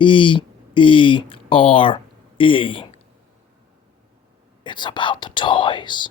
T-E-E-R-E. It's about the toys.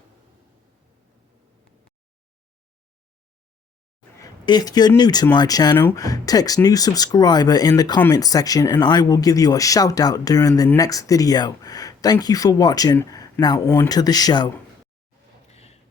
If you're new to my channel, text new subscriber in the comment section and I will give you a shout out during the next video. Thank you for watching. Now on to the show.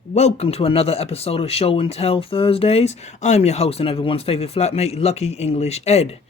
Welcome to another episode of Show and Tell Thursdays. I'm your host and everyone's favorite flatmate, Lucky English Ed.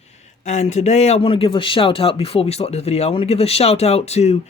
And today I want to give a shout out before we start this video. I want to give a shout out to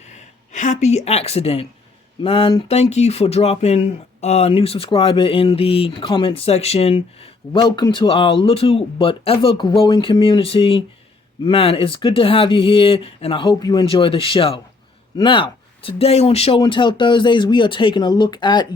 Happy Accident. Man, thank you for dropping a new subscriber in the comment section. Welcome to our little but ever growing community. Man, it's good to have you here and I hope you enjoy the show. Now, today on Show and Tell Thursdays, we are taking a look at,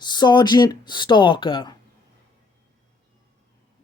Sergeant Stalker.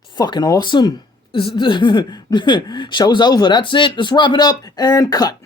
Fucking awesome. Show's over, that's it. Let's wrap it up and cut.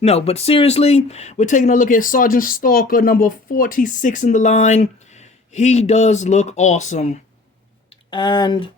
No, but seriously, we're taking a look at Sergeant Stalker, number 46 in the line. He does look awesome. And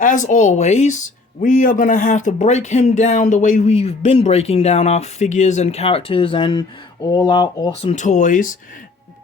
as always, we are going to have to break him down the way we've been breaking down our figures and characters and all our awesome toys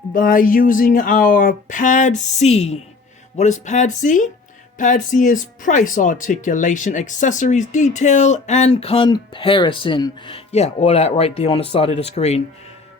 by using our Pad C. What is Pad C? Pad C is price articulation, accessories, detail, and comparison. Yeah, all that right there on the side of the screen.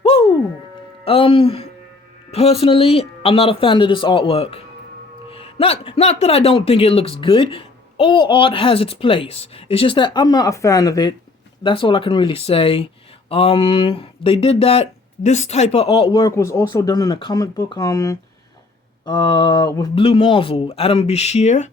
Woo! Personally, I'm not a fan of this artwork. Not that I don't think it looks good. All art has its place. It's just that I'm not a fan of it. That's all I can really say. They did that. This type of artwork was also done in a comic book with Blue Marvel, Adam Bashir.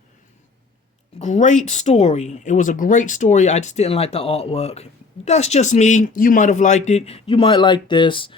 Great story. It was a great story. I just didn't like the artwork. That's just me. You might have liked it. You might like this.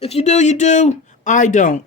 If you do, you do. I don't.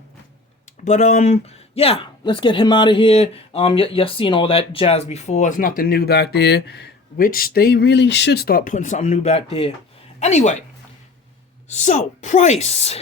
But yeah, let's get him out of here. You've seen all that jazz before. It's nothing new back there, which they really should start putting something new back there. Anyway, so price.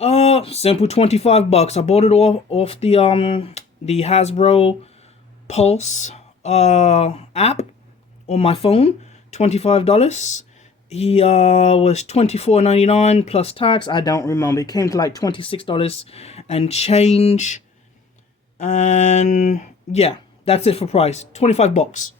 Simple $25. I bought it off the Hasbro Pulse app on my phone. $25. He was $24.99 plus tax. I don't remember. It came to like $26 and change. And yeah, that's it for price. $25.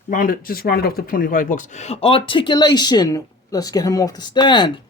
Just round it off to $25. Articulation. Let's get him off the stand.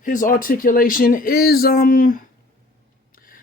His articulation is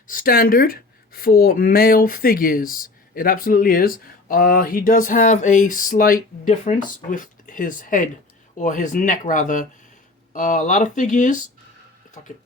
standard for male figures. It absolutely is. He does have a slight difference with his head, or his neck rather. A lot of figures, if I could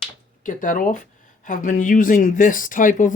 get that off, have been using this type of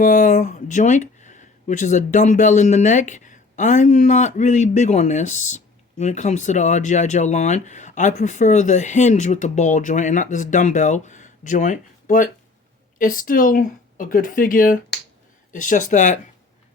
joint, which is a dumbbell in the neck. I'm not really big on this when it comes to the G.I. Joe line. I prefer the hinge with the ball joint and not this dumbbell joint, but it's still a good figure. It's just that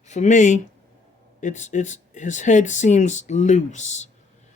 for me, it's his head seems loose.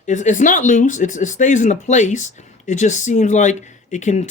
It's not loose. It stays in the place. It just seems like it can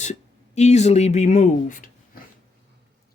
easily be moved.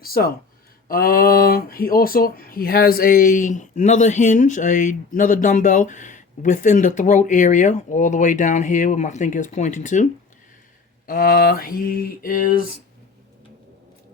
So, he has another hinge, another dumbbell within the throat area, all the way down here where my finger is pointing to. He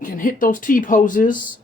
can hit those T poses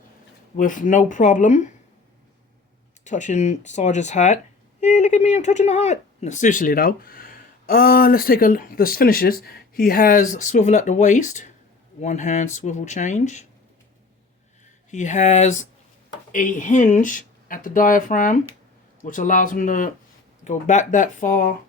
with no problem. Touching Sergeant's hat. Hey, look at me, I'm touching the hat. No, seriously though. Let's finish this. He has swivel at the waist. One hand swivel change. He has a hinge at the diaphragm, which allows him to go back that far.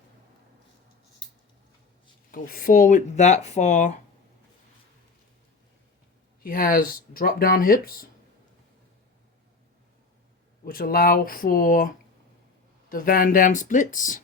Go forward that far. He has drop down hips, which allow for the Van Damme splits.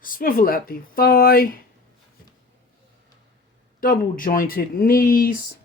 Swivel at the thigh. Double jointed knees.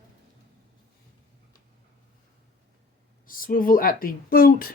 Swivel at the boot.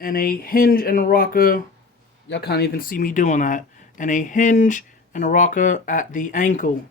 And a hinge and a rocker. Y'all can't even see me doing that. And a hinge and a rocker at the ankle.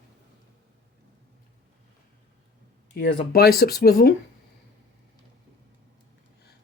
He has a bicep swivel.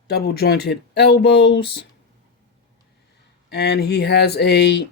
Double jointed elbows. And he has a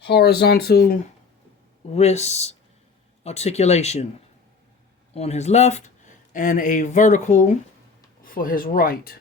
horizontal wrist articulation on his left and a vertical for his right.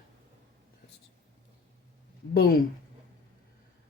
Boom.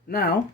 Now,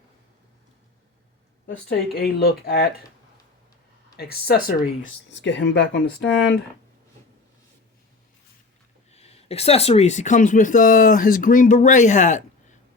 let's take a look at accessories. Let's get him back on the stand. Accessories. He comes with his green beret hat.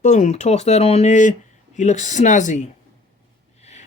Boom. Toss that on there. He looks snazzy.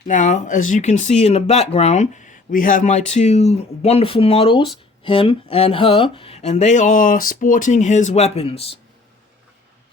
Now, as you can see in the background, we have my two wonderful models, him and her, and they are sporting his weapons.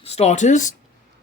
Starters,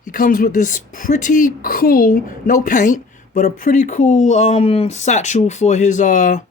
he comes with this pretty cool, no paint, but a pretty cool satchel for his, I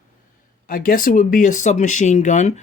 guess it would be a submachine gun.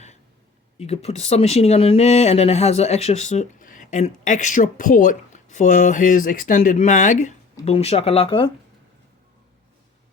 You could put the submachine gun in there, and then it has an extra port for his extended mag. Boom shakalaka.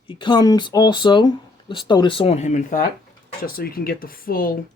He comes also, let's throw this on him in fact, just so you can get the full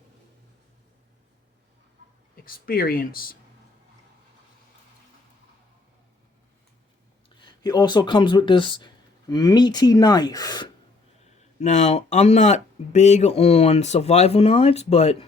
experience. He also comes with this meaty knife. Now, I'm not big on survival knives, but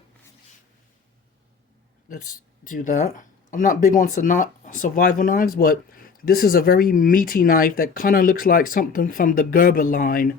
let's do that. I'm not big on survival knives, but this is a very meaty knife that kind of looks like something from the Gerber line.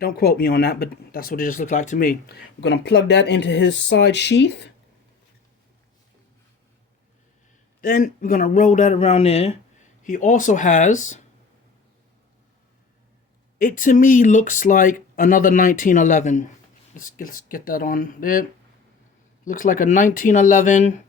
Don't quote me on that, but that's what it just looked like to me. We're going to plug that into his side sheath. Then we're going to roll that around there. He also has, it to me looks like another 1911. Let's get that on there. Looks like a 1911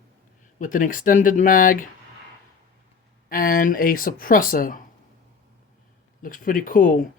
with an extended mag and a suppressor. Looks pretty cool.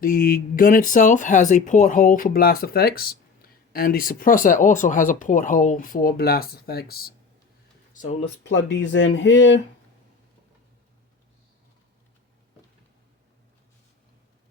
The gun itself has a porthole for blast effects, and the suppressor also has a porthole for blast effects. So let's plug these in here.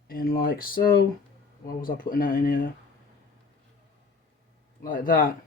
And like so. Why was I putting that in here? Like that.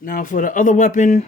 Now for the other weapon,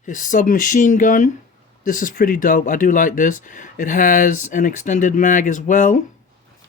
his submachine gun. This is pretty dope. I do like this. It has an extended mag as well.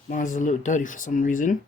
Mine's a little dirty for some reason.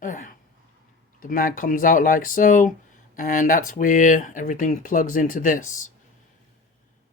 The mag comes out like so, and that's where everything plugs into this.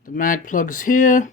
The mag plugs here,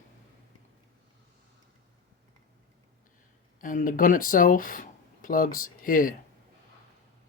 and the gun itself plugs here.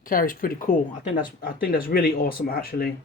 Carries pretty cool. I think that's really awesome actually.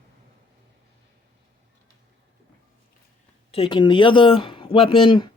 Taking the other weapon,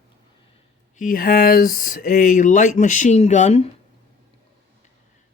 he has a light machine gun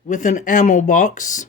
with an ammo box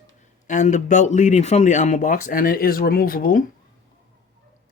and the belt leading from the ammo box, and it is removable.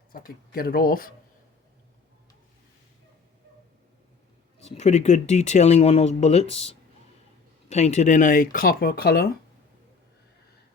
If I could get it off. Some pretty good detailing on those bullets. Painted in a copper color.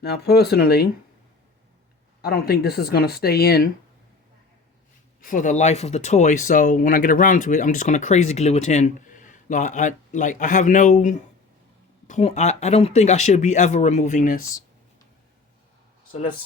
Now personally, I don't think this is going to stay in for the life of the toy, so when I get around to it, I'm just going to crazy glue it in. I have no point. I don't think I should be ever removing this. So let's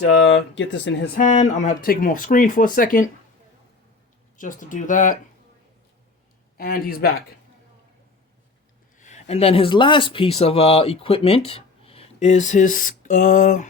get this in his hand. I'm going to have to take him off screen for a second just to do that. And he's back. And then his last piece of equipment is his, I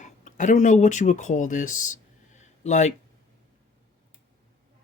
don't know what you would call this. Like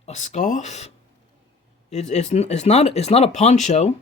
a scarf? It's not a poncho.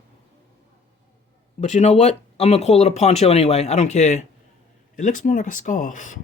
But you know what? I'm gonna call it a poncho anyway. I don't care. It looks more like a scarf.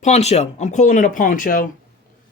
Poncho. I'm calling it a poncho.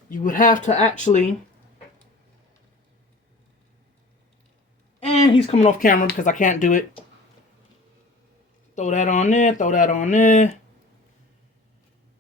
You would have to actually. And he's coming off camera because I can't do it. Throw that on there. Throw that on there.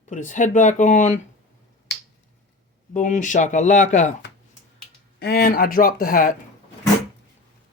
Put his head back on. Boom shakalaka. And I dropped the hat.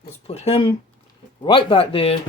Let's put him right back there.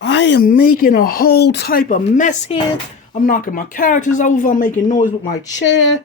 I am making a whole type of mess here. I'm knocking my characters over. I'm making noise with my chair.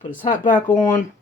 Put his hat back on.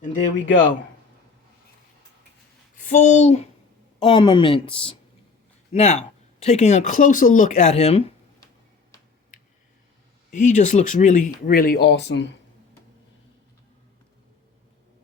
And there we go. Full armaments. Now, taking a closer look at him, he just looks really, really awesome.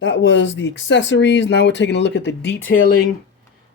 That was the accessories. Now we're taking a look at the detailing.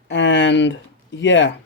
And yeah,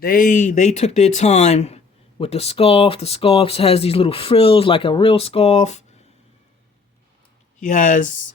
they took their time with the scarf. The scarf has these little frills like a real scarf. He has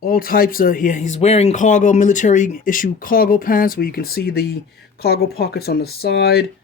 all types of, he's wearing cargo, military issue cargo pants where you can see the cargo pockets on the side.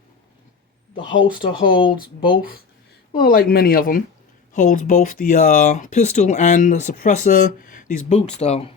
The holster holds both, well, like many of them, holds both the pistol and the suppressor. These boots, though,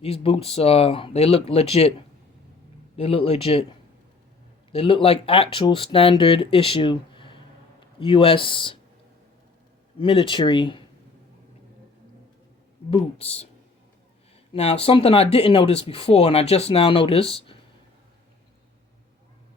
these boots, they look legit. They look legit. They look like actual standard issue U.S. military boots. Now, something I didn't notice before, and I just now noticed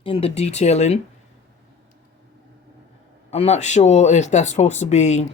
in the detailing, I'm not sure if that's supposed to be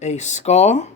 a scar.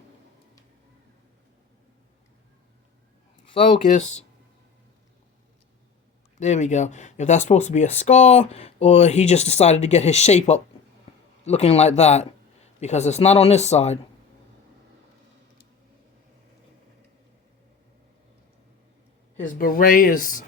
Focus. There we go. If that's supposed to be a scar, or he just decided to get his shape up looking like that, because it's not on this side. His beret is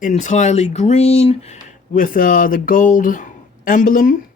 entirely green with the gold emblem.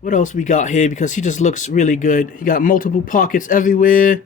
What else we got here? Because he just looks really good. He got multiple pockets everywhere.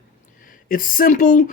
It's simple,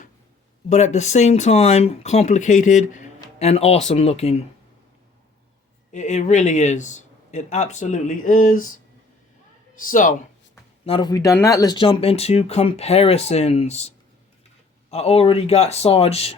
but at the same time complicated and awesome looking. It really is. It absolutely is. So, now that we've done that, let's jump into comparisons. I already got Sarge.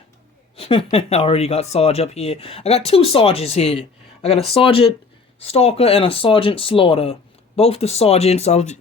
I already got Sarge up here. I got two Sarges here. I got a Sergeant Stalker and a Sergeant Slaughter. Both the sergeants of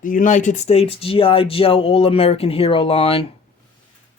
the United States G.I. Joe All-American Hero line.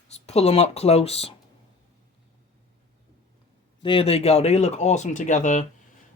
Let's pull them up close. There they go. They look awesome together.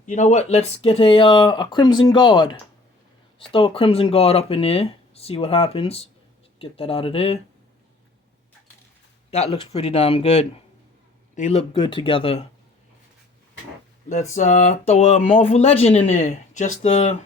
You know what? Let's get a Crimson Guard. Let's throw a Crimson Guard up in there. See what happens. Get that out of there. That looks pretty damn good. They look good together. Let's throw a Marvel Legend in there. Just to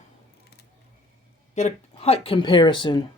get a height comparison.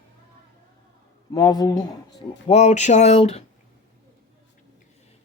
Marvel Wild Child.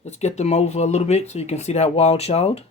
Let's get them over a little bit so you can see that Wild Child.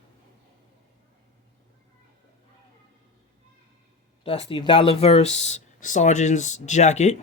That's the Valiverse Sergeant's jacket.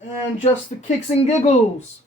And just the kicks and giggles.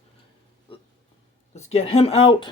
Let's get him out.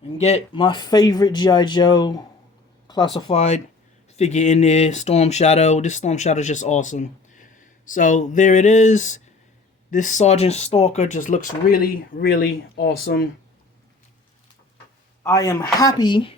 And get my favorite G.I. Joe classified figure in there, Storm Shadow. This Storm Shadow is just awesome. So there it is. This Sergeant Stalker just looks really, really awesome. I am happy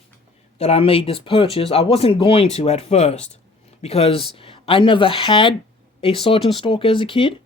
that I made this purchase. I wasn't going to at first because I never had a Sergeant Stalker as a kid.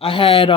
I had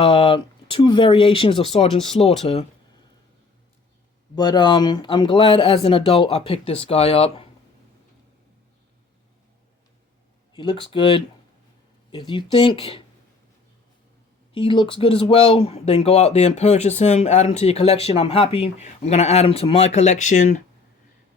two variations of Sergeant Slaughter. But I'm glad as an adult I picked this guy up. He looks good. If you think he looks good as well, then go out there and purchase him. Add him to your collection. I'm happy. I'm going to add him to my collection.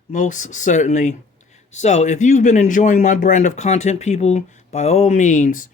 Most certainly. So, if you've been enjoying my brand of content, people, by all means,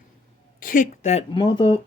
kick that mother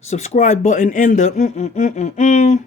subscribe button in the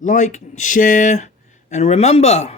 like, share, and remember,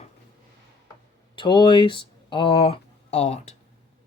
toys are art.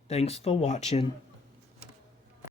Thanks for watching.